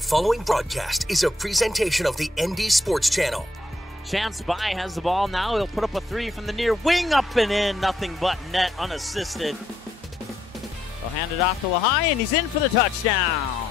following broadcast is a presentation of the ND Sports Channel. Chance By has the ball now. He'll put up a three from the near wing, up and in. Nothing but net, unassisted. They'll hand it off to Lehigh, and he's in for the touchdown.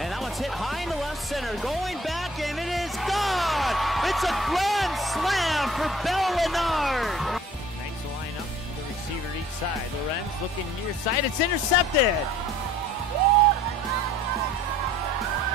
And that one's hit high in the left center. Going back, and it is gone. It's a grand slam for Bell Leonard. Nice line up for the receiver each side. Lorenz looking near side. It's intercepted.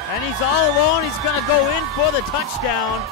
And he's all alone. He's going to go in for the touchdown.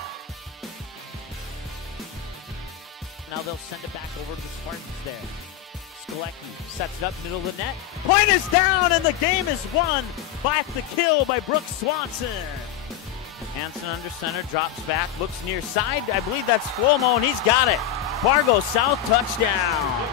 Now they'll send it back over to the Spartans there. Skolecki sets it up middle of the net. Point is down, and the game is won by the kill by Brooks Swanson. Hansen under center, drops back, looks near side. I believe that's Flomo, and he's got it. Fargo South touchdown.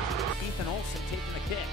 Ethan Olson taking the kick.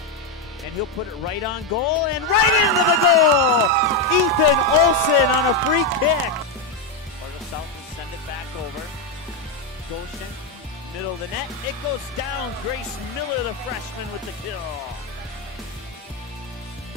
And he'll put it right on goal and right into the goal! Ethan Olson on a free kick. Fargo South will send it back over. Goshen, middle of the net. It goes down. Grace Miller, the freshman, with the kill.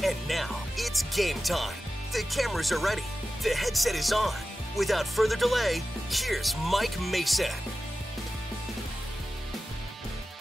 And now, it's game time. The cameras are ready. The headset is on. Without further delay, here's Mike Mason.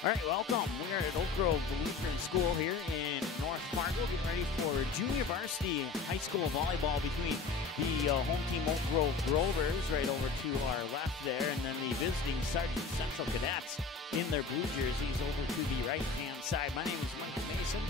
All right, welcome. We're at Oak Grove Lutheran School here in North Fargo, getting ready for junior varsity high school volleyball between the home team Oak Grove Grovers right over to our left there, and then the visiting Sargent Central Cadets in their blue jerseys over to the right-hand side. My name is Mike Mason,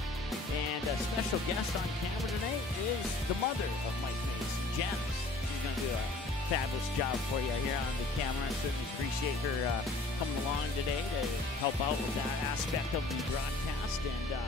and a special guest on camera tonight is the mother of Mike Mason, Janice. She's going to do a fabulous job for you here on the camera. I certainly appreciate her coming along today to help out with that aspect of the broadcast. And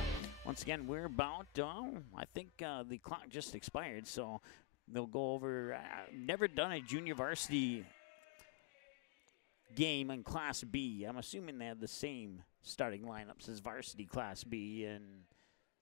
once again, we're about, I think the clock just expired, so they'll go over, never done a junior varsity game in Class B. I'm assuming they have the same starting lineups as varsity Class B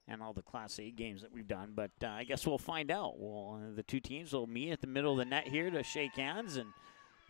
and all the Class A games that we've done, but I guess we'll find out. Well, the two teams will meet at the middle of the net here to shake hands, and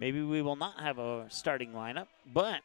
maybe we will not have a starting lineup, but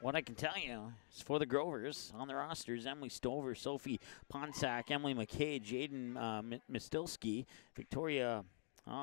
what I can tell you is for the Grovers on the rosters, Emily Stover, Sophie Ponsack, Emily McKay, Jaden Mistilski, Victoria,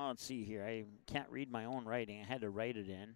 let's see here, I can't read my own writing, I had to write it in.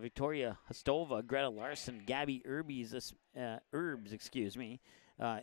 Victoria Hostova, Greta Larson, Gabby Herbs,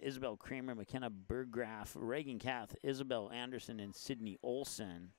Isabel Kramer, McKenna Berggraf, Reagan Kath, Isabel Anderson, and Sydney Olson.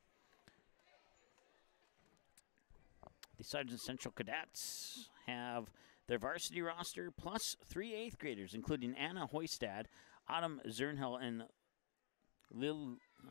The Sargent Central Cadets have their varsity roster plus 3 8th graders, including Anna Hoystad, Autumn Zernhel, and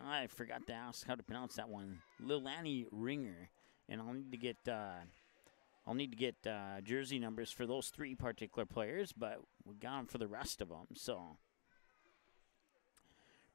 I forgot to ask how to pronounce that one, Lilani Ringer. And I'll need to get jersey numbers for those 3 particular players, but we got them for the rest of them. So,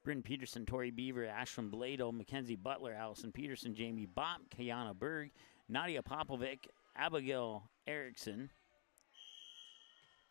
Bryn Peterson, Tori Beaver, Ashlyn Blado, Mackenzie Butler, Allison Peterson, Jamie Bopp, Kayana Berg, Nadia Popovic, Abigail Erickson,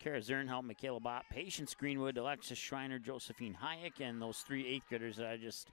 Kara Zernhel, Michaela Bopp, Patience Greenwood, Alexis Schreiner, Josephine Hayek, and those 3 8th graders that I just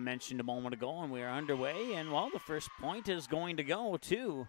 mentioned a moment ago. And we are underway, and well, the first point is going to go to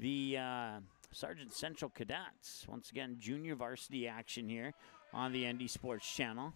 the Sargent Central Cadets. Once again, junior varsity action here on the ND Sports Channel.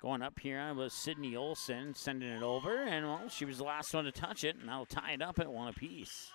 Going up here was Sydney Olson sending it over, and well, she was the last one to touch it, and that'll tie it up at 1 apiece.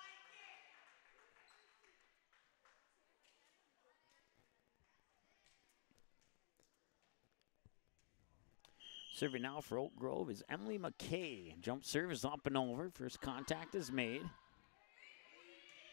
Serving now for Oak Grove is Emily McKay. Jump serve is up and over. First contact is made.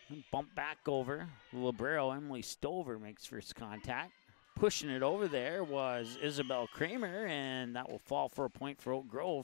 And bump back over. Librero Emily Stover makes first contact. Pushing it over there was Isabel Kramer, and that will fall for a point for Oak Grove.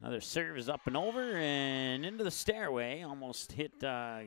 Another serve is up and over and into the stairway. Almost hit the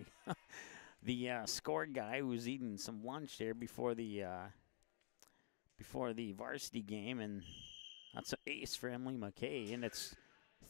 score guy who was eating some lunch there before the varsity game, and that's an ace for Emily McKay, and it's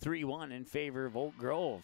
3-1 in favor of Oak Grove.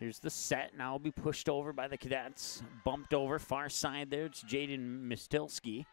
Here's the set. Now will be pushed over by the Cadets. Bumped over far side there. It's Jaden Mistilski.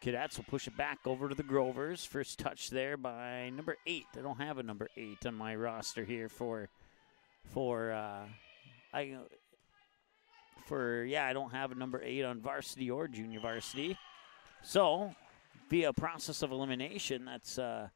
Cadets will push it back over to the Grovers. First touch there by number 8. I don't have a number 8 on my roster here I don't have a number 8 on varsity or junior varsity. So, via process of elimination, that's the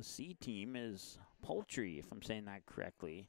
C team is Poultry, if I'm saying that correctly.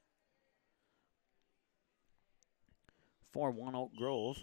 4-1 Oak Grove.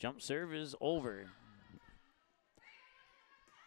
Jump serve is over.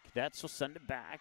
Cadets will send it back.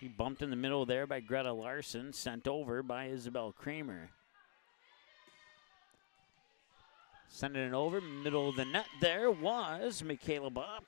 He bumped in the middle there by Greta Larson, sent over by Isabel Kramer. Sending it over, middle of the net there was Michaela Bopp.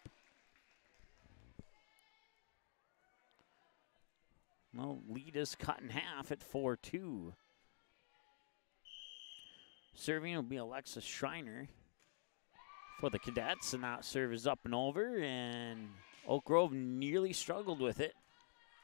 Well, lead is cut in half at 4-2. Serving will be Alexis Schreiner for the Cadets, and that serve is up and over, and Oak Grove nearly struggled with it.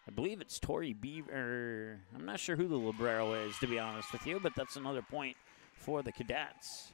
I believe it's Tori Beaver. I'm not sure who the libero is, to be honest with you, but that's another point for the Cadets.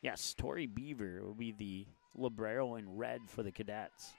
Yes, Tori Beaver will be the libero in red for the Cadets.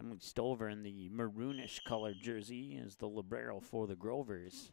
Emily Stover in the maroonish colored jersey is the libero for the Grovers.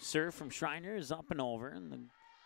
Serve from Schreiner is up and over, and the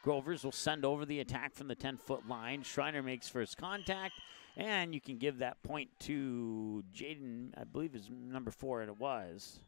Grovers will send over the attack from the 10-foot line. Schreiner makes first contact, and you can give that point to Jaden, I believe is number 4 it was.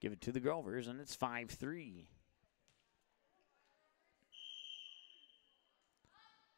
Give it to the Grovers, and it's 5-3.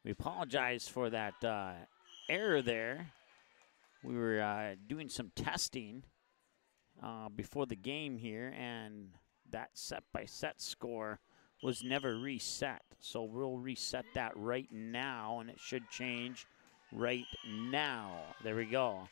We apologize for that error there. We were doing some testing before the game here, and that set-by-set score was never reset. So we'll reset that right now, and it should change right now. There we go.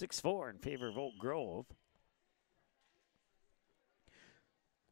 (6-4) in favor of Oak Grove.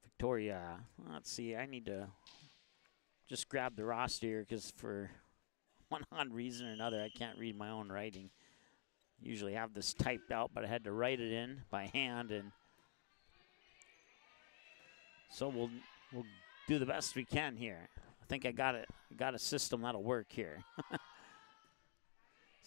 Victoria, let's see, I need to just grab the roster here because for one odd reason or another, I can't read my own writing. Usually have this typed out, but I had to write it in by hand, and so we'll do the best we can here. I think I got it. I got a system that'll work here.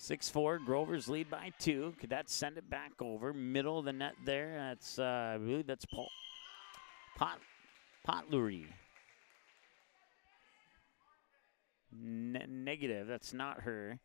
6-4, Grovers lead by 2. Cadets send it back over, middle of the net there. That's I believe that's Potlury. Negative, that's not her.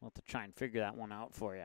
We'll have to try and figure that one out for you.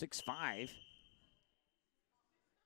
6-5.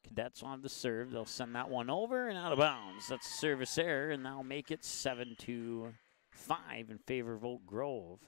Cadets on the serve. They'll send that one over and out of bounds. That's a service error, and that'll make it 7-5 in favor of Oak Grove.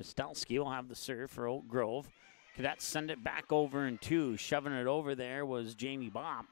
Mistelski will have the serve for Oak Grove. Cadets send it back over in 2. Shoving it over there was Jamie Bopp.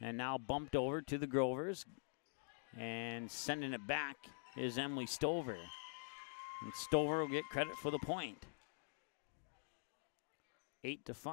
And now bumped over to the Grovers. And sending it back is Emily Stover. And Stover will get credit for the point. 8-5.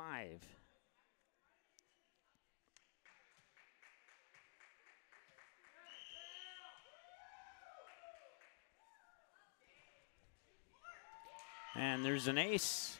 And there's an ace.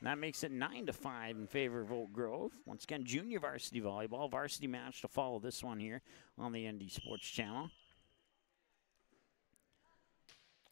And that makes it 9-5 in favor of Oak Grove. Once again, junior varsity volleyball. Varsity match to follow this one here on the ND Sports Channel.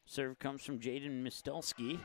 Serve comes from Jaden Mistelski.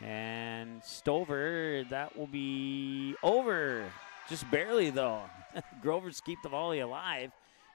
And Stover, that will be over. Just barely, though. Grovers keep the volley alive.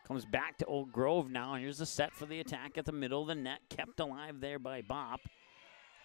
Comes back to Oak Grove now. And here's the set for the attack at the middle of the net. Kept alive there by Bopp.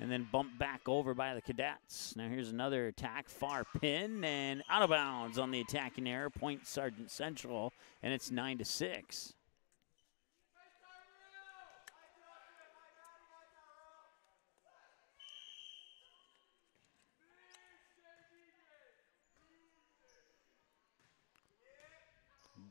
And then bumped back over by the Cadets. Now here's another attack, far pin, and out of bounds on the attacking error. Point Sargent Central, and it's 9-6.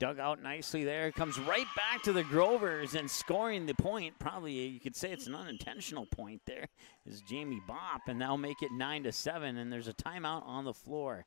dug out nicely there. Comes right back to the Grovers and scoring the point. Probably you could say it's an unintentional point there is Jamie Bopp, and that'll make it 9-7, and there's a timeout on the floor.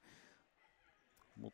We'll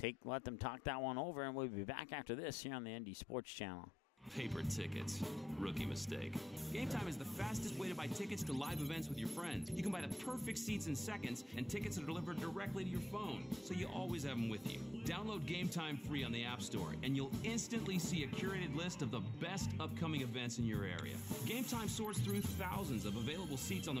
let them talk that one over, and we'll be back after this here on the ND Sports Channel. Paper tickets. Rookie mistake. Game Time is the fastest way to buy tickets to live events with your friends. You can buy the perfect seats in seconds, and tickets are delivered directly to your phone, so you always have them with you. Download Game Time free on the App Store, and you'll instantly see a curated list of the best upcoming events in your area. Game Time sorts through thousands of available seats on the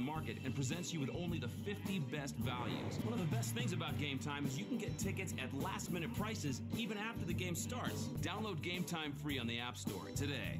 market and presents you with only the 50 best values. One of the best things about Game Time is you can get tickets at last-minute prices even after the game starts. Download Game Time free on the App Store today.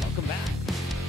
Welcome back.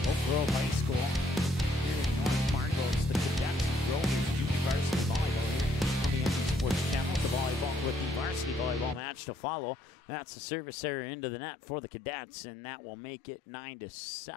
Oak Grove High School here in North Fargo. It's the Cadets and Rovers Junior Varsity Volleyball here on the ND Sports Channel. The volleyball with the varsity volleyball match to follow. That's a service error into the net for the Cadets, and that will make it 9-7.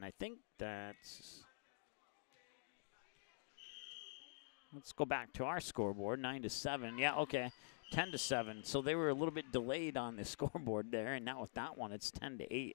I think that's. Let's go back to our scoreboard. 9-7. Yeah, okay. 10-7. So they were a little bit delayed on the scoreboard there, and now with that one, it's 10-8.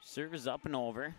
Serve is up and over.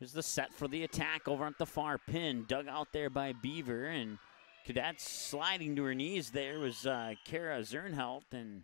Here's the set for the attack over at the far pin. Dug out there by Beaver, and Cadets sliding to her knees there was Kara Zernhelt, and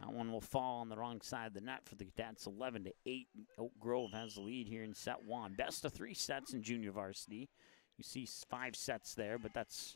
that one will fall on the wrong side of the net for the Cadets. 11-8. Oak Grove has the lead here in set one. Best of 3 sets in junior varsity. You see 5 sets there, but that's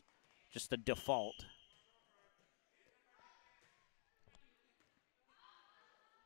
just the default.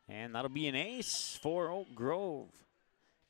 And that'll be an ace for Oak Grove.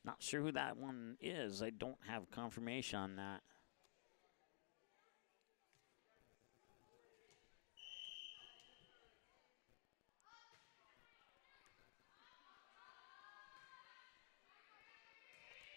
Not sure who that one is. I don't have confirmation on that.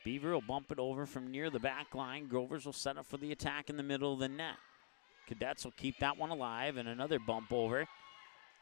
Beaver will bump it over from near the back line. Grovers will set up for the attack in the middle of the net. Cadets will keep that one alive, and another bump over.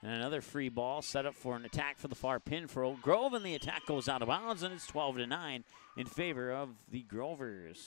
And another free ball set up for an attack for the far pin for Oak Grove, and the attack goes out of bounds, and it's 12-9 in favor of the Grovers.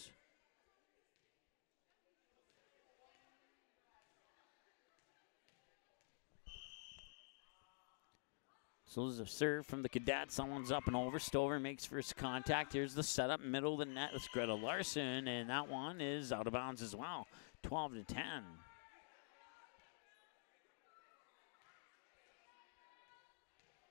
So there's a serve from the Cadets. Someone's up and over. Stover makes first contact. Here's the setup, middle of the net. That's Greta Larson, and that one is out of bounds as well. 12-10.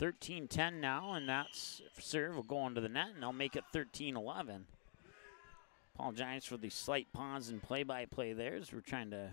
(13-10) now, and that's serve will go into the net, and they'll make it 13-11. Apologize for the slight pause and play-by-play there as we're trying to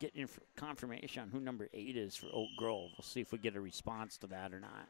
get confirmation on who number 8 is for Oak Grove. We'll see if we get a response to that or not.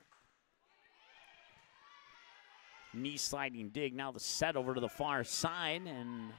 Knee sliding dig. Now the set over to the far side, and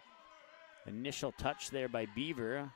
initial touch there by Beaver.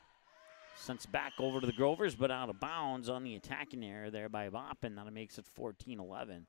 Sends back over to the Grovers, but out of bounds on the attacking error there by Bopp, and that makes it 14-11.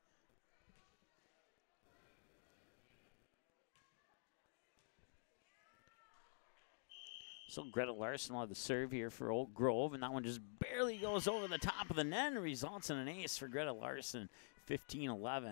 So Greta Larson will have the serve here for Oak Grove, and that one just barely goes over the top of the net and results in an ace for Greta Larson, 15-11.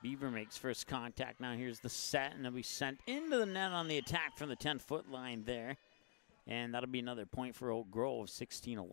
Beaver makes first contact. Now here's the set, and it'll be sent into the net on the attack from the 10-foot line there. And that'll be another point for Oak Grove, 16-11.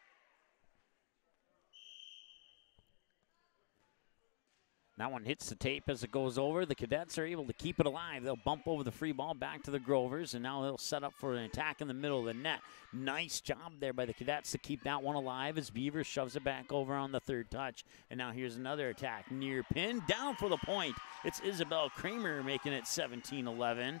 That one hits the tape as it goes over. The Cadets are able to keep it alive. They'll bump over the free ball back to the Grovers, and now they'll set up for an attack in the middle of the net. Nice job there by the Cadets to keep that one alive as Beaver shoves it back over on the third touch. And now here's another attack. Near pin, down for the point. It's Isabel Kramer making it 17-11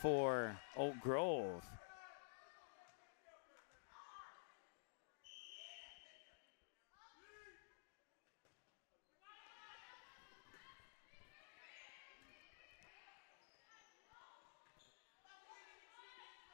for Oak Grove.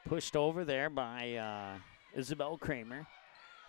Pushed over there by Isabel Kramer.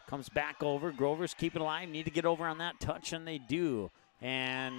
Comes back over. Grovers keep it alive. Need to get over on that touch, and they do. And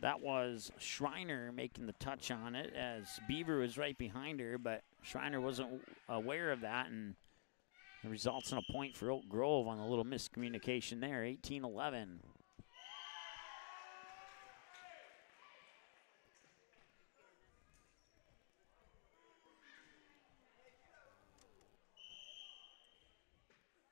that was Schreiner making the touch on it as Beaver was right behind her, but Schreiner wasn't aware of that, and it results in a point for Oak Grove on a little miscommunication there, 18-11.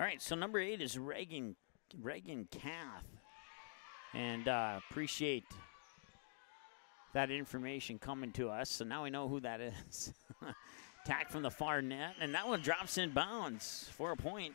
All right, so number 8 is Reagan Kath. And appreciate that information coming to us. So now we know who that is. Attack from the far net, and that one drops in bounds for a point.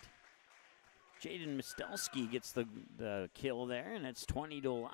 Jaden Mistelski gets the kill there, and it's 20-11.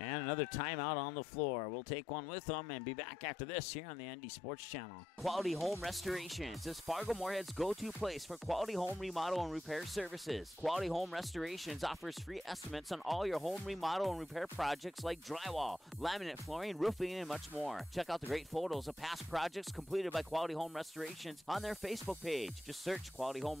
And another timeout on the floor. We'll take one with them and be back after this here on the ND Sports Channel. Quality Home Restorations is Fargo Moorhead's go-to place for quality home remodel and repair services. Quality Home Restorations offers free estimates on all your home remodel and repair projects like drywall, laminate flooring, roofing, and much more. Check out the great photos of past projects completed by Quality Home Restorations on their Facebook page. Just search Quality Home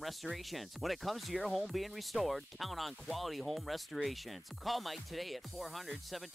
Restorations. When it comes to your home being restored, count on Quality Home Restorations. Call Mike today at 400-1751.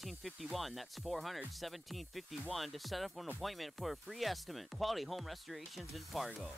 That's 400-1751 to set up an appointment for a free estimate. Quality Home Restorations in Fargo. All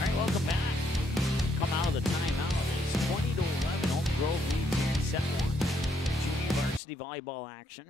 right, welcome back. Come out of the timeout. It's 20-11. Oak Grove leads here in set one. Junior varsity volleyball action.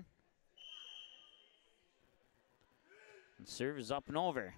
And serve is up and over.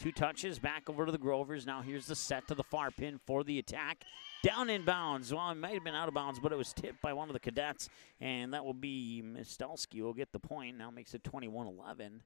2 touches back over to the Grovers. Now here's the set to the far pin for the attack. Down in bounds. Well, it might have been out of bounds, but it was tipped by one of the Cadets. And that will be Mistelski will get the point. Now makes it 21-11 in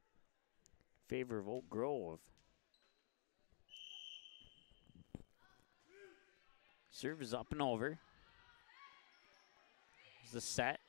favor of Oak Grove. Serve is up and over. Here's the set.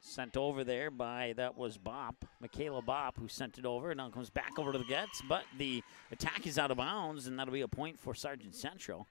Sent over there by, that was Bopp, Michaela Bopp, who sent it over. Now it comes back over to the Gets, but the attack is out of bounds, and that'll be a point for Sargent Central,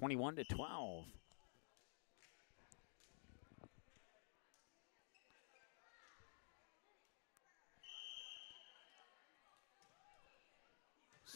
21-12.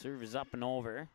Serve is up and over.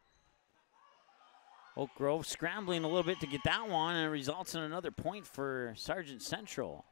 Oak Grove scrambling a little bit to get that one, and it results in another point for Sargent Central.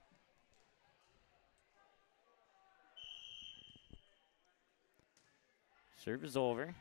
Serve is over.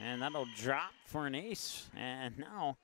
And that'll drop for an ace. And now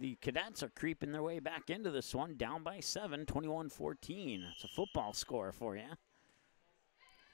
the Cadets are creeping their way back into this one, down by 7, 21-14. That's a football score for you.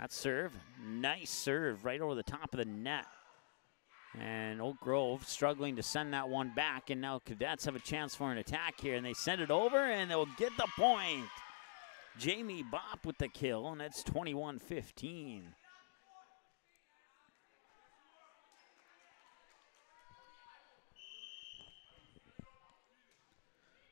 That serve, nice serve right over the top of the net. And Oak Grove struggling to send that one back, and now Cadets have a chance for an attack here, and they send it over, and they'll get the point. Jamie Bopp with the kill, and it's 21-15.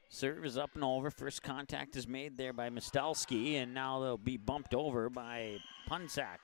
Serve is up and over. First contact is made there by Mistelski, and now they'll be bumped over by Punsack.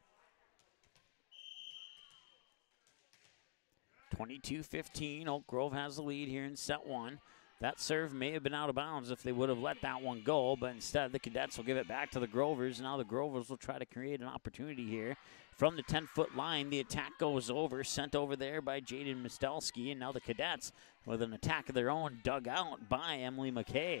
(22-15). Oak Grove has the lead here in set one. That serve may have been out of bounds if they would have let that one go, but instead the Cadets will give it back to the Grovers. Now the Grovers will try to create an opportunity here. From the 10-foot line, the attack goes over, sent over there by Jaden Mistelski, and now the Cadets with an attack of their own dug out by Emily McKay.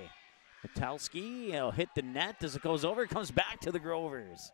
Metelski, he'll hit the net as it goes over. It comes back to the Grovers.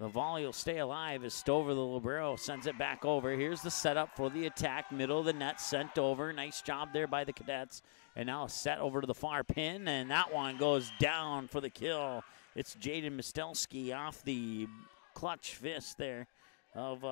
The volley will stay alive as Stover, the libero, sends it back over. Here's the setup for the attack. Middle of the net, sent over. Nice job there by the Cadets. And now a set over to the far pin, and that one goes down for the kill. It's Jaden Mistelski off the clutch fist there of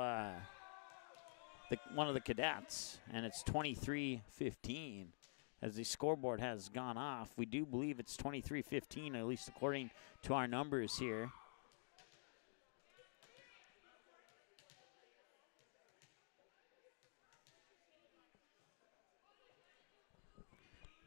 one of the Cadets. And it's 23-15 as the scoreboard has gone off. We do believe it's 23-15, at least according to our numbers here.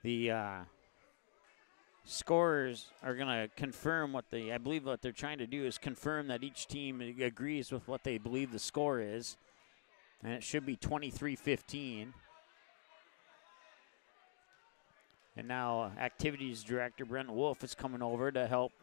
The scorers are going to confirm I believe what they're trying to do is confirm that each team agrees with what they believe the score is. And it should be 23-15. And now Activities Director Brent Wolf is coming over to help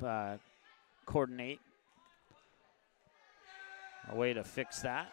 coordinate a way to fix that.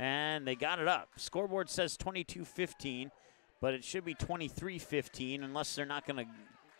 And they got it up. Scoreboard says 22-15. But it should be 23-15 unless they're not going to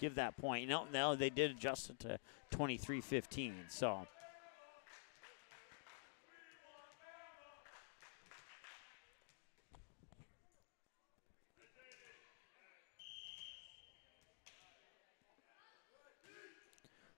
give that point. No, they did adjust it to 23-15. So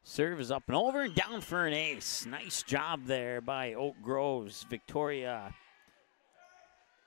serve is up and over and down for an ace. Nice job there by Oak Grove's Victoria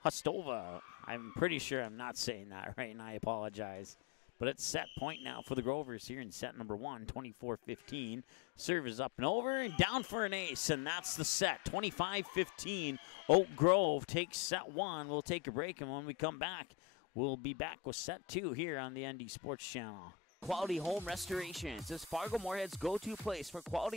Hustova. I'm pretty sure I'm not saying that right, and I apologize. But it's set point now for the Grovers here in set number 1, 24-15. Serve is up and over and down for an ace, and that's the set, 25-15. Oak Grove takes set 1. We'll take a break, and when we come back, we'll be back with set 2 here on the ND Sports Channel. Quality Home Restorations is Fargo Moorhead's go-to place for quality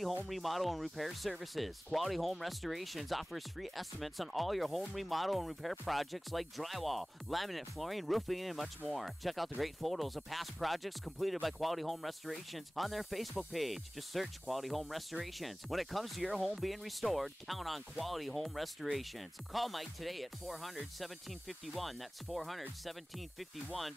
home remodel and repair services. Quality Home Restorations offers free estimates on all your home remodel and repair projects like drywall, laminate flooring, roofing, and much more. Check out the great photos of past projects completed by Quality Home Restorations on their Facebook page. Just search Quality Home Restorations. When it comes to your home being restored, count on Quality Home Restorations. Call Mike today at 400-1751. That's 400-1751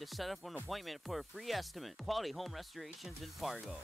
to set up an appointment for a free estimate. Quality Home Restorations in Fargo.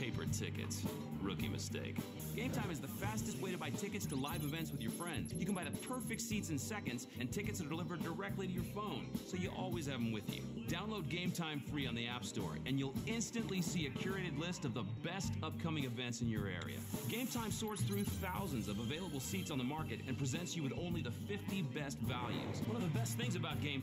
Paper tickets. Rookie mistake. Game Time is the fastest way to buy tickets to live events with your friends. You can buy the perfect seats in seconds, and tickets are delivered directly to your phone, so you always have them with you. Download Game Time free on the App Store, and you'll instantly see a curated list of the best upcoming events in your area. Game Time sorts through thousands of available seats on the market and presents you with only the 50 best values. One of the best things about Game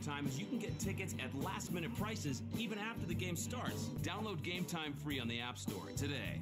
Time is you can get tickets at last-minute prices even after the game starts. Download Game Time free on the App Store today.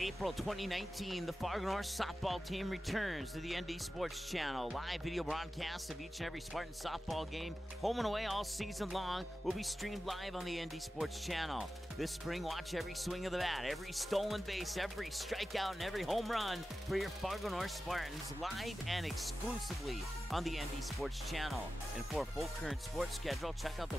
April 2019, the Fargo North softball team returns to the ND Sports Channel. Live video broadcasts of each and every Spartan softball game, home and away all season long, will be streamed live on the ND Sports Channel. This spring, watch every swing of the bat, every stolen base, every strikeout, and every home run for your Fargo North Spartans live and exclusively on the ND Sports Channel. And for a full current sports schedule, check out the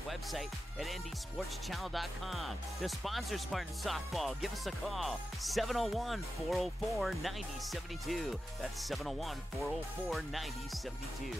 website at ndsportschannel.com. To sponsor Spartan softball, give us a call, 701-404-9072. That's 701-404-9072.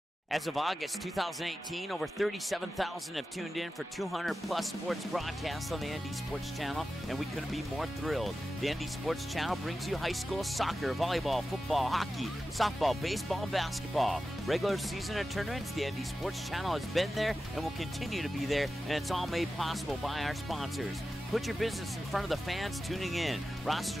As of August 2018, over 37,000 have tuned in for 200-plus sports broadcasts on the ND Sports Channel, and we couldn't be more thrilled. The ND Sports Channel brings you high school soccer, volleyball, football, hockey, softball, baseball, and basketball. Regular season and tournaments, the ND Sports Channel has been there and will continue to be there, and it's all made possible by our sponsors. Put your business in front of the fans tuning in. Roster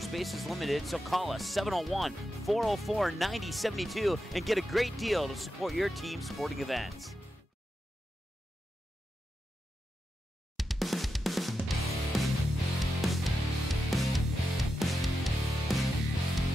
space is limited, so call us 701-404-9072 and get a great deal to support your team's sporting events.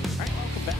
All right, welcome back.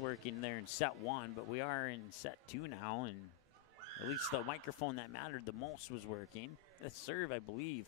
Working there in set 1, but we are in set 2 now, and at least the microphone that mattered the most was working. The serve, I believe,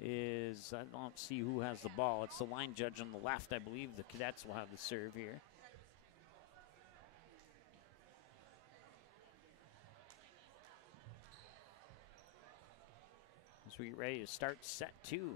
is, I don't see who has the ball. It's the line judge on the left. I believe the Cadets will have the serve here. as we get ready to start set 2.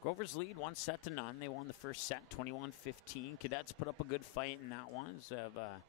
Grover's lead 1-0. They won the first set 21-15. Cadets put up a good fight in that one. So have a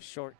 short,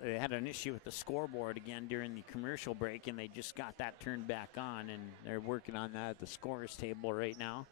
they had an issue with the scoreboard again during the commercial break, and they just got that turned back on, and they're working on that at the scorer's table right now.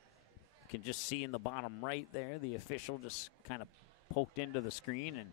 You can just see in the bottom right there, the official just kind of poked into the screen, and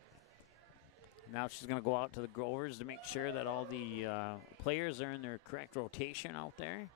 now she's going to go out to the Grovers to make sure that all the players are in their correct rotation out there.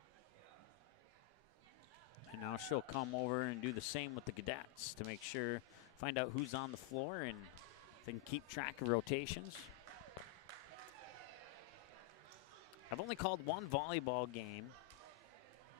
And now she'll come over and do the same with the Cadets to make sure, find out who's on the floor and they can keep track of rotations. I've only called one volleyball game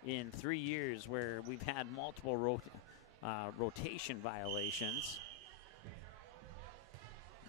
in 3 years where we've had multiple rotation violations.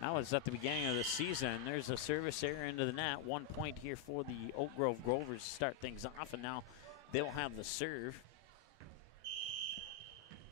That was at the beginning of the season. There's a service error into the net. 1 point here for the Oak Grove Grovers to start things off, and now they'll have the serve.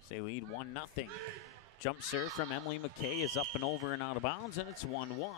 They lead 1-0. Jump serve from Emily McKay is up and over and out of bounds, and it's 1-1.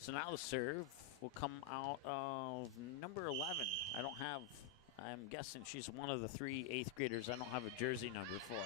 So now the serve will come out of number 11. I'm guessing she's one of the 3 8th graders. I don't have a jersey number for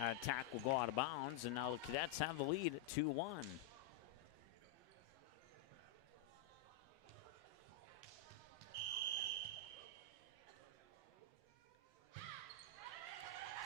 her. Attack will go out of bounds, and now the Cadets have the lead at 2-1.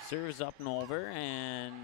Serves up and over, and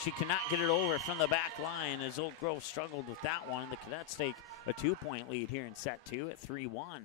she cannot get it over from the back line as Oak Grove struggled with that one. The Cadets take a 2-point lead here in set 2 at 3-1.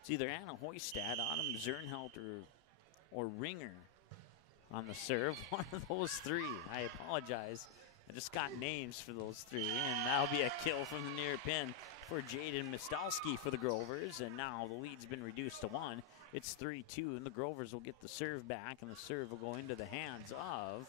It's either Anna Hoystad, Autumn Zernhelt, or Ringer on the serve. One of those 3. I apologize. I just got names for those 3, and that'll be a kill from the near pin for Jaden Mistalski for the Grovers, and now the lead's been reduced to 1. It's 3-2, and the Grovers will get the serve back, and the serve will go into the hands of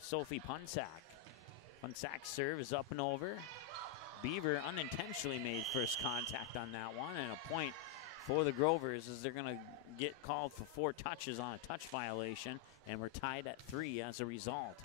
Sophie Punsack. Punsack's serve is up and over. Beaver unintentionally made first contact on that one, and a point for the Grovers as they're going to get called for 4 touches on a touch violation, and we're tied at 3 as a result.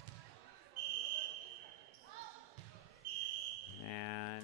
And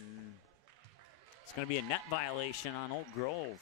it's going to be a net violation on Oak Grove.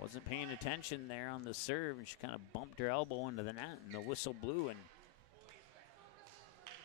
Wasn't paying attention there on the serve, and she kind of bumped her elbow into the net, and the whistle blew, and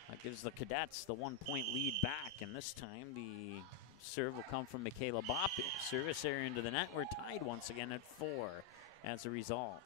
that gives the Cadets the 1-point lead back. And this time the serve will come from Michaela Bopp. Service error into the net. We're tied once again at 4 as a result.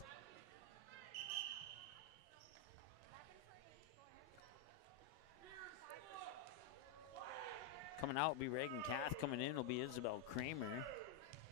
Coming out will be Reagan Kath. Coming in will be Isabel Kramer.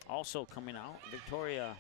Also coming out, Victoria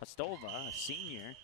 Hostova, a senior.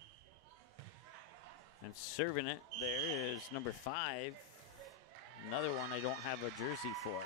And serving it there is number 5. Another one I don't have a jersey for.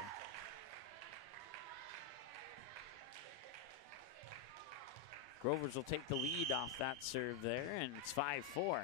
Grovers will take the lead off that serve there, and it's 5-4.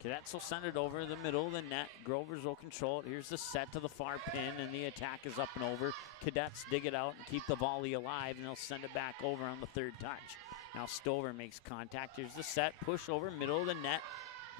Cadets will send it over the middle of the net. Grovers will control it. Here's the set to the far pin, and the attack is up and over. Cadets dig it out and keep the volley alive, and they'll send it back over on the 3rd touch. Now Stover makes contact. Here's the set, push over, middle of the net.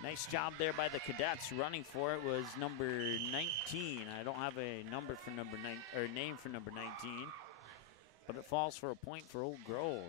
Nice job there by the Cadets. Running for it was number 19. I don't have a number for number 9 or name for number 19, but it falls for a point for Oak Grove.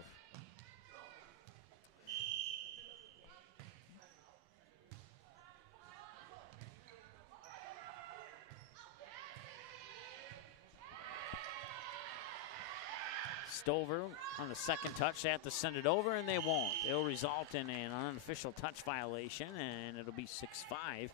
Stover on the 2nd touch. They have to send it over, and they won't. It'll result in an unofficial touch violation, and it'll be 6-5.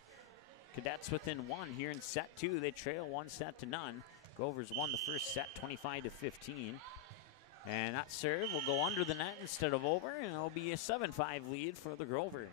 Cadets within 1 here in set 2. They trail 1-0. Grovers won the first set 25-15. And that serve will go under the net instead of over, and it'll be a 7-5 lead for the Grovers.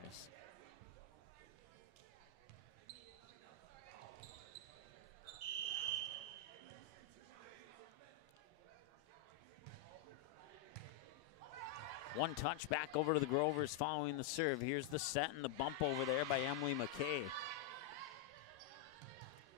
One touch back over to the Grovers following the serve. Here's the set and the bump over there by Emily McKay.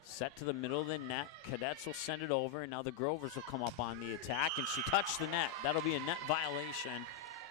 Set to the middle of the net. Cadets will send it over, and now the Grovers will come up on the attack, and she touched the net. That'll be a net violation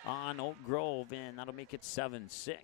on Oak Grove, and that'll make it 7-6.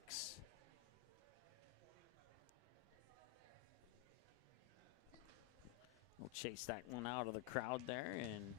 We'll chase that one out of the crowd there, and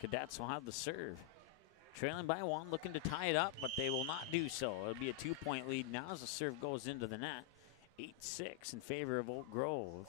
Cadets will have the serve. Trailing by one, looking to tie it up, but they will not do so. It'll be a 2-point lead now as the serve goes into the net. 8-6 in favor of Oak Grove.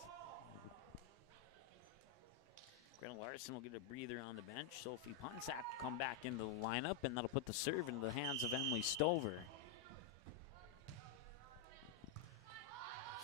Greta Larson will get a breather on the bench. Sophie Punsack will come back into the lineup, and that'll put the serve into the hands of Emily Stover.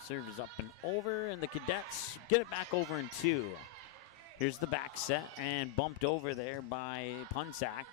Serve is up and over, and the Cadets get it back over in two. Here's the back set, and bumped over there by Punsack.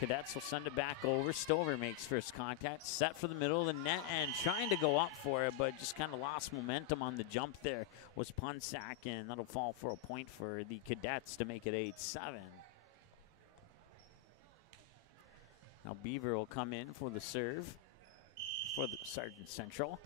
Cadets will send it back over. Stover makes first contact, set for the middle of the net, and trying to go up for it, but just kind of lost momentum on the jump there was Punsack, and that'll fall for a point for the Cadets to make it 8-7. Now Beaver will come in for the serve for the Sargent Central.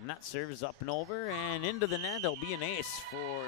And that serve is up and over and into the net. There'll be an ace for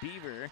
Beaver.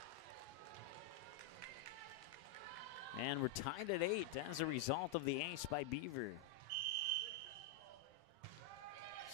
And we're tied at 8 as a result of the ace by Beaver.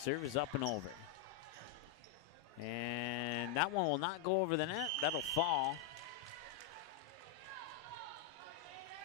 Serve is up and over. And that one will not go over the net. That'll fall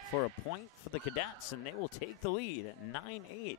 for a point for the Cadets, and they will take the lead at 9-8.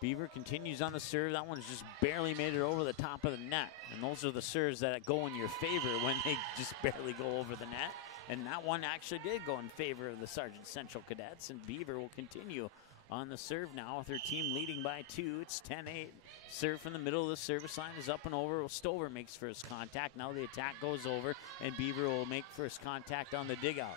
Beaver continues on the serve. That one's just barely made it over the top of the net. And those are the serves that go in your favor when they just barely go over the net. And that one actually did go in favor of the Sargent Central Cadets. And Beaver will continue on the serve now with her team leading by 2. It's 10-8. Serve from the middle of the service line is up and over. Stover makes first contact. Now the attack goes over, and Beaver will make first contact on the digout.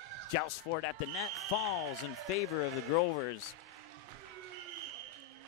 Joust for it at the net. Falls in favor of the Grovers.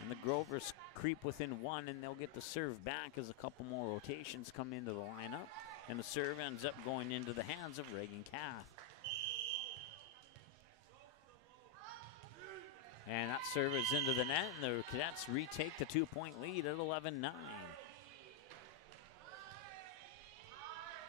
And the Grovers creep within 1, and they'll get the serve back as a couple more rotations come into the lineup. And the serve ends up going into the hands of Reagan Cath. And that serve is into the net, and the Cadets retake the 2-point lead at 11-9.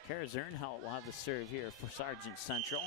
Kara Zernhout will have the serve here for Sargent Central.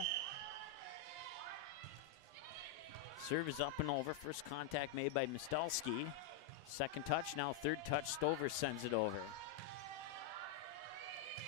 Serve is up and over. First contact made by Mistelski. Second touch, now third touch. Stover sends it over.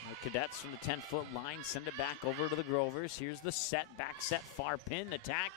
The Cadets from the 10-foot line send it back over to the Grovers. Here's the set, back set, far pin, attack.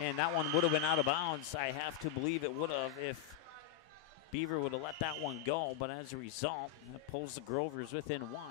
And that one would have been out of bounds. I have to believe it would have if Beaver would have let that one go. But as a result, it pulls the Grovers within 1.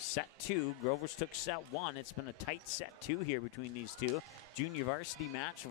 Set 2, Grovers took set 1. It's been a tight set 2 here between these two. Junior varsity match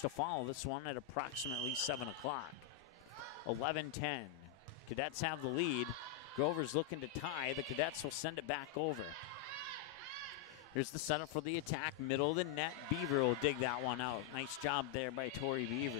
to follow. This one at approximately 7 o'clock. 11-10. Cadets have the lead. Grovers looking to tie. The Cadets will send it back over. Here's the setup for the attack. Middle of the net. Beaver will dig that one out. Nice job there by Tori Beaver.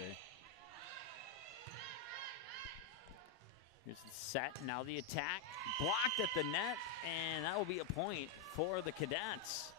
Here's the set. Now the attack. Blocked at the net. And that will be a point for the Cadets.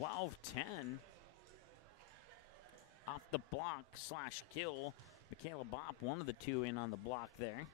12-10. Off the block / kill. Michaela Bopp, one of the two in on the block there.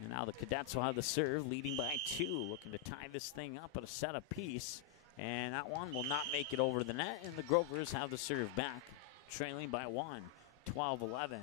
And now the Cadets will have the serve, leading by 2, looking to tie this thing up at a set apiece. And that one will not make it over the net, and the Grovers have the serve back, trailing by 1, 12-11.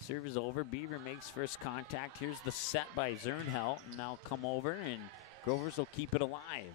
Serve is over. Beaver makes first contact. Here's the set by Zernhout, and now come over, and Grovers will keep it alive.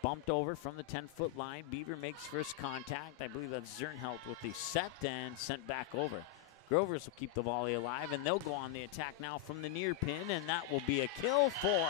Bumped over from the 10-foot line. Beaver makes first contact. I believe that's Zernhout with the set and sent back over. Grovers will keep the volley alive, and they'll go on the attack now from the near pin, and that will be a kill for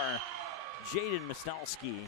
Jaden Mistelski.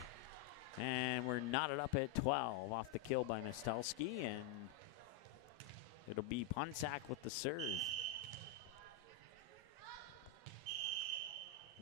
And we're knotted up at 12 off the kill by Mistelski, and it'll be Punsack with the serve.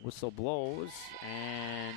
Whistle blows, and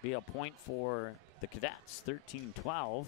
be a point for the Cadets, 13-12.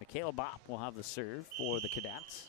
Michaela Bopp will have the serve for the Cadets.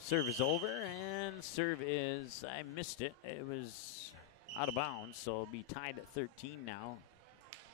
Serve is over, and serve is, I missed it. It was out of bounds, so it'll be tied at 13 now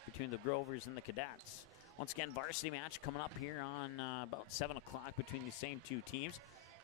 between the Grovers and the Cadets. Once again, varsity match coming up here on about 7 o'clock between the same two teams.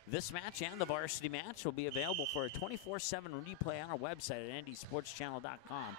This match and the varsity match will be available for a 24/7 replay on our website at ndsportschannel.com.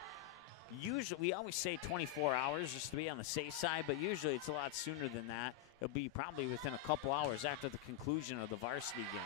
Usually, we always say 24 hours just to be on the safe side, but usually it's a lot sooner than that. It'll be probably within a couple hours after the conclusion of the varsity game.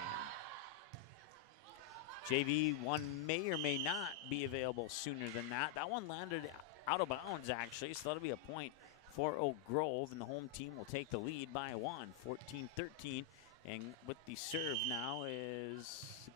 JV one may or may not be available sooner than that. That one landed out of bounds, actually, so that'll be a point for Oak Grove, and the home team will take the lead by 1, 14-13. And with the serve now is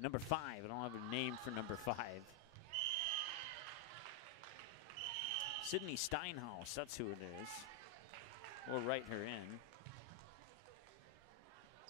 number 5. I don't have a name for number 5. Sydney Steinhaus, that's who it is. We'll write her in.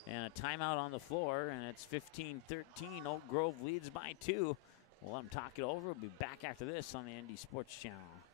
And a timeout on the floor, and it's 15-13. Oak Grove leads by 2. We'll let them talk it over. We'll be back after this on the ND Sports Channel.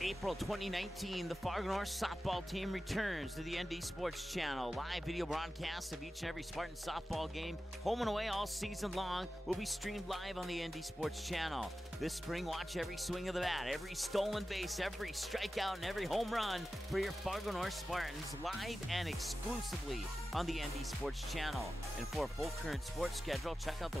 April 2019, the Fargo North softball team returns to the ND Sports Channel. Live video broadcast of each and every Spartan softball game, home and away all season long, will be streamed live on the ND Sports Channel. This spring, watch every swing of the bat, every stolen base, every strikeout, and every home run for your Fargo North Spartans live and exclusively on the ND Sports Channel. And for a full current sports schedule, check out the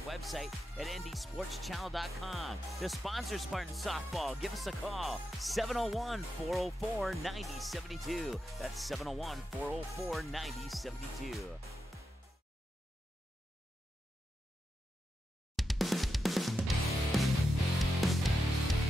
website at ndsportschannel.com. To sponsor Spartan softball, give us a call, 701-404-9072. That's 701-404-9072.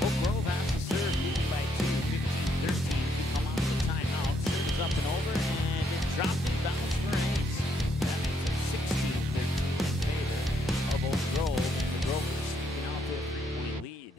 Oak Grove has to serve, leading by 2, 15-13. We come off the timeout. Serve is up and over, and it dropped and bounced for ace. That makes it 16-13 in favor of Oak Grove, and the Grovers sneaking out to a 3-point lead.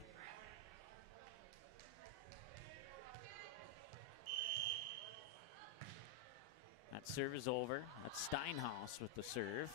That serve is over. That's Steinhaus with the serve.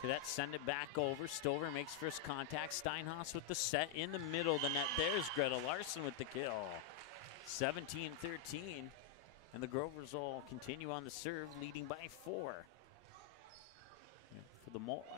Cadets send it back over. Stover makes first contact. Steinhaus with the set in the middle of the net. There's Greta Larson with the kill. 17-13. And the Grovers will continue on the serve, leading by 4.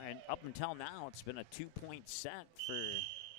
And up until now, it's been a 2-point set for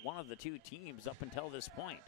one of the two teams up until this point.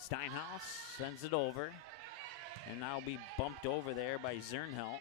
Steinhaus sends it over. And now be bumped over there by Zernhelt.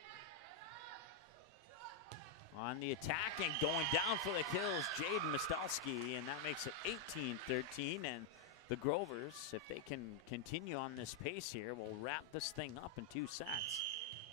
On the attack and going down for the kills, Jaden Mistalski, and that makes it 18-13. And the Grovers, if they can continue on this pace here, will wrap this thing up in 2 sets.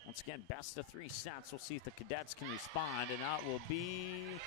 Once again, best of 3 sets. We'll see if the Cadets can respond, and that will be...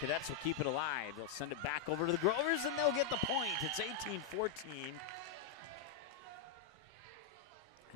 Cadets will keep it alive. They'll send it back over to the Grovers, and they'll get the point. It's 18-14.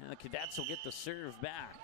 And the Cadets will get the serve back.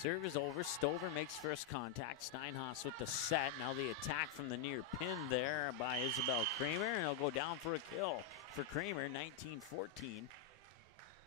Serve is over. Stover makes first contact. Steinhaus with the set. Now the attack from the near pin there by Isabel Kramer, and he'll go down for a kill for Kramer, 19-14.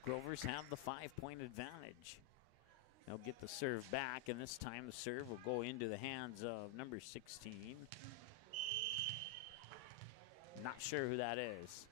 Grovers have the 5-point advantage. They'll get the serve back, and this time the serve will go into the hands of number 16. Not sure who that is.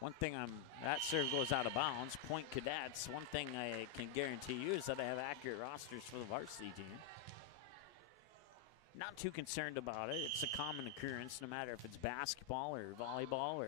One thing that serve goes out of bounds. Point Cadets. One thing I can guarantee you is that I have accurate rosters for the varsity team. Not too concerned about it. It's a common occurrence, no matter if it's basketball or volleyball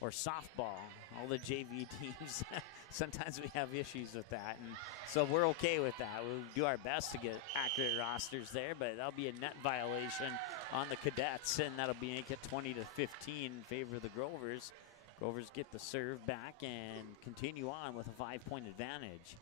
or softball. All the JV teams, sometimes we have issues with that, and so we're okay with that. We'll do our best to get accurate rosters there, but that'll be a net violation on the Cadets, and that'll make it 20-15 in favor of the Grovers. Grovers get the serve back and continue on with a 5-point advantage.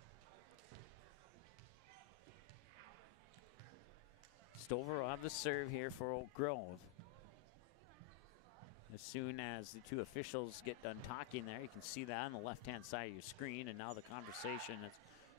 Stover will have the serve here for Oak Grove. As soon as the two officials get done talking there, you can see that on the left-hand side of your screen, and now the conversation has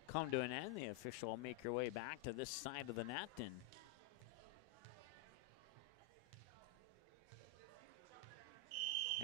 come to an end. The official will make your way back to this side of the net, and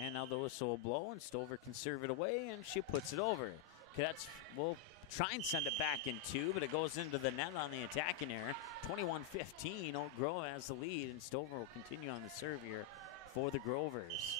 And now the whistle will blow, and Stover can serve it away, and she puts it over. Cadets will try and send it back in two, but it goes into the net on the attacking error. 21-15, Oak Grove has the lead, and Stover will continue on the serve here for the Grovers.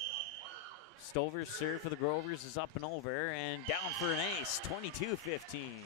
Stover's serve for the Grovers is up and over, and down for an ace, 22-15.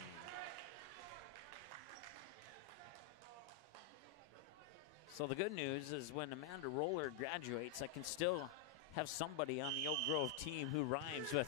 So the good news is when Amanda Roller graduates, I can still have somebody on the Oak Grove team who rhymes with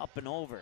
up and over.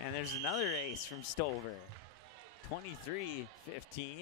And there's another ace from Stover. 23-15,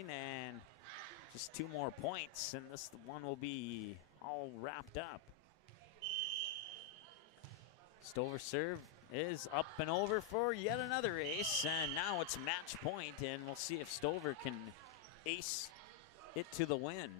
and just 2 more points, and this one will be all wrapped up. Stover serve is up and over for yet another ace, and now it's match point, and we'll see if Stover can ace it to the win.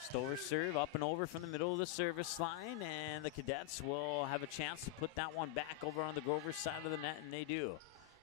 Stover serve up and over from the middle of the service line, and the Cadets will have a chance to put that one back over on the Grover side of the net, and they do.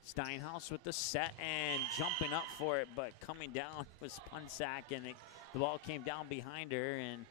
Steinhaus with the set and jumping up for it, but coming down was Punsack, and the ball came down behind her, and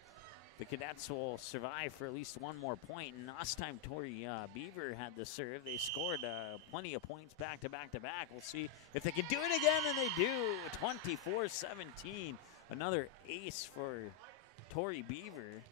the Cadets will survive for at least 1 more point. And last time Tori Beaver had the serve, they scored plenty of points back to back to back. We'll see if they can do it again, and they do. 24-17, another ace for Tori Beaver.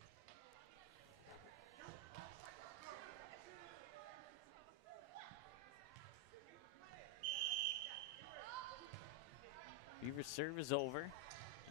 Beaver's serve is over,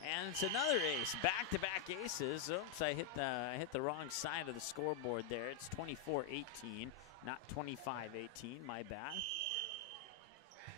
and it's another ace. Back-to-back aces. Oops, I hit the wrong side of the scoreboard there. It's 24-18, not 25-18. My bad.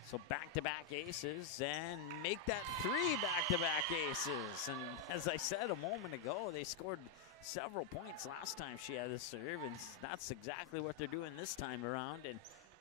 So back-to-back aces, and make that 3 back-to-back aces. And as I said a moment ago, they scored several points last time she had the serve, and that's exactly what they're doing this time around. And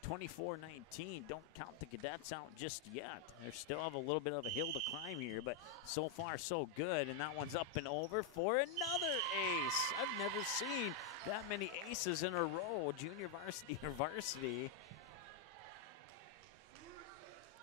24-19, don't count the Cadets out just yet. They still have a little bit of a hill to climb here, but so far so good. And that one's up and over for another ace. I've never seen that many aces in a row, junior varsity or varsity.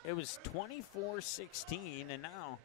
It was 24-16, and now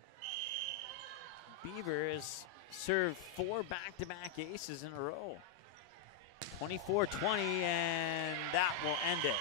Beaver has served 4 back-to-back aces in a row. 24-20, and that will end it.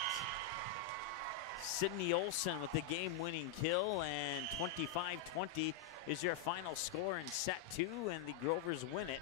Sydney Olson with the game-winning kill, and 25-20 is your final score in set 2, and the Grovers win it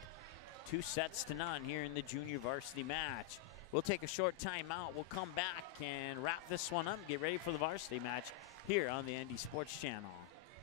2-0 here in the junior varsity match. We'll take a short timeout. We'll come back and wrap this one up, get ready for the varsity match here on the ND Sports Channel.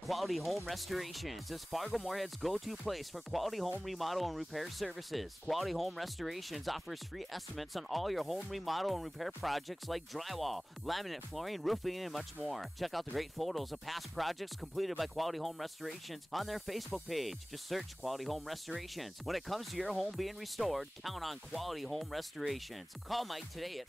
Quality Home Restorations is Fargo Moorhead's go-to place for quality home remodel and repair services. Quality Home Restorations offers free estimates on all your home remodel and repair projects like drywall, laminate flooring, roofing, and much more. Check out the great photos of past projects completed by Quality Home Restorations on their Facebook page. Just search Quality Home Restorations. When it comes to your home being restored, count on Quality Home Restorations. Call Mike today at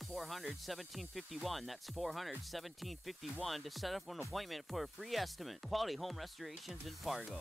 400-1751. That's 400-1751 to set up an appointment for a free estimate. Quality Home Restorations in Fargo.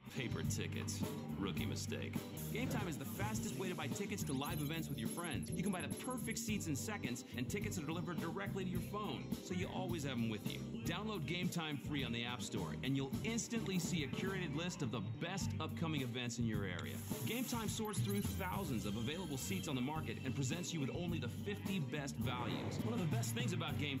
Paper tickets. Rookie mistake. Game Time is the fastest way to buy tickets to live events with your friends. You can buy the perfect seats in seconds, and tickets are delivered directly to your phone, so you always have them with you. Download Game Time free on the App Store, and you'll instantly see a curated list of the best upcoming events in your area. Game Time sorts through thousands of available seats on the market and presents you with only the 50 best values. One of the best things about Game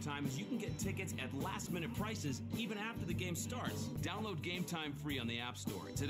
Time is you can get tickets at last-minute prices even after the game starts. Download Game Time free on the App Store today.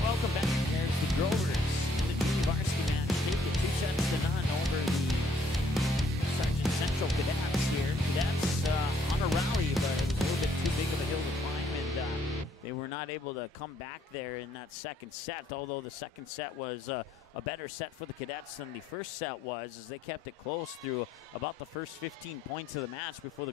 Welcome back. There's the Grovers in the junior varsity match. Take it 2-0 over the Sargent Central Cadets here. Cadets on a rally, but it was a little bit too big of a hill to climb, and they were not able to come back there in that second set, although the second set was a better set for the Cadets than the first set was, as they kept it close through about the first 15 points of the match before the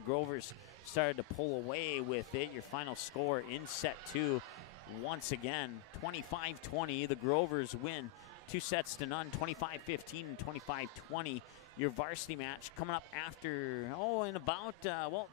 Grovers started to pull away with it. Your final score in set 2, once again, 25-20. The Grovers win 2-0, 25-15 and 25-20 your varsity match coming up after, in about,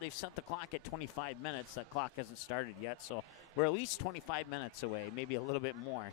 they've set the clock at 25 minutes. That clock hasn't started yet, so we're at least 25 minutes away, maybe a little bit more.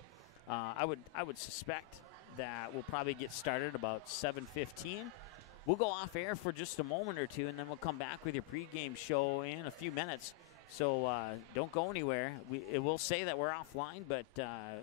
I would suspect that we'll probably get started about 7:15. We'll go off air for just a moment or two, and then we'll come back with your pregame show in a few minutes. So don't go anywhere. It will say that we're offline, but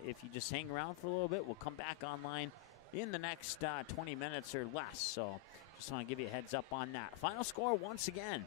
if you just hang around for a little bit, we'll come back online in the next 20 minutes or less. So just want to give you a heads up on that. Final score once again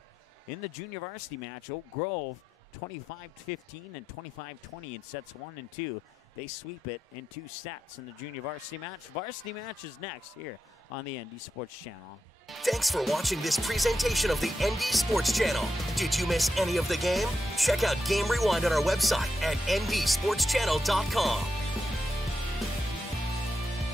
in the junior varsity match, Oak Grove 25-15 and 25-20 in sets 1 and 2. They sweep it in 2 sets in the junior varsity match. Varsity match is next here on the ND Sports Channel. Thanks for watching this presentation of the ND Sports Channel. Did you miss any of the game? Check out Game Rewind on our website at ndsportschannel.com.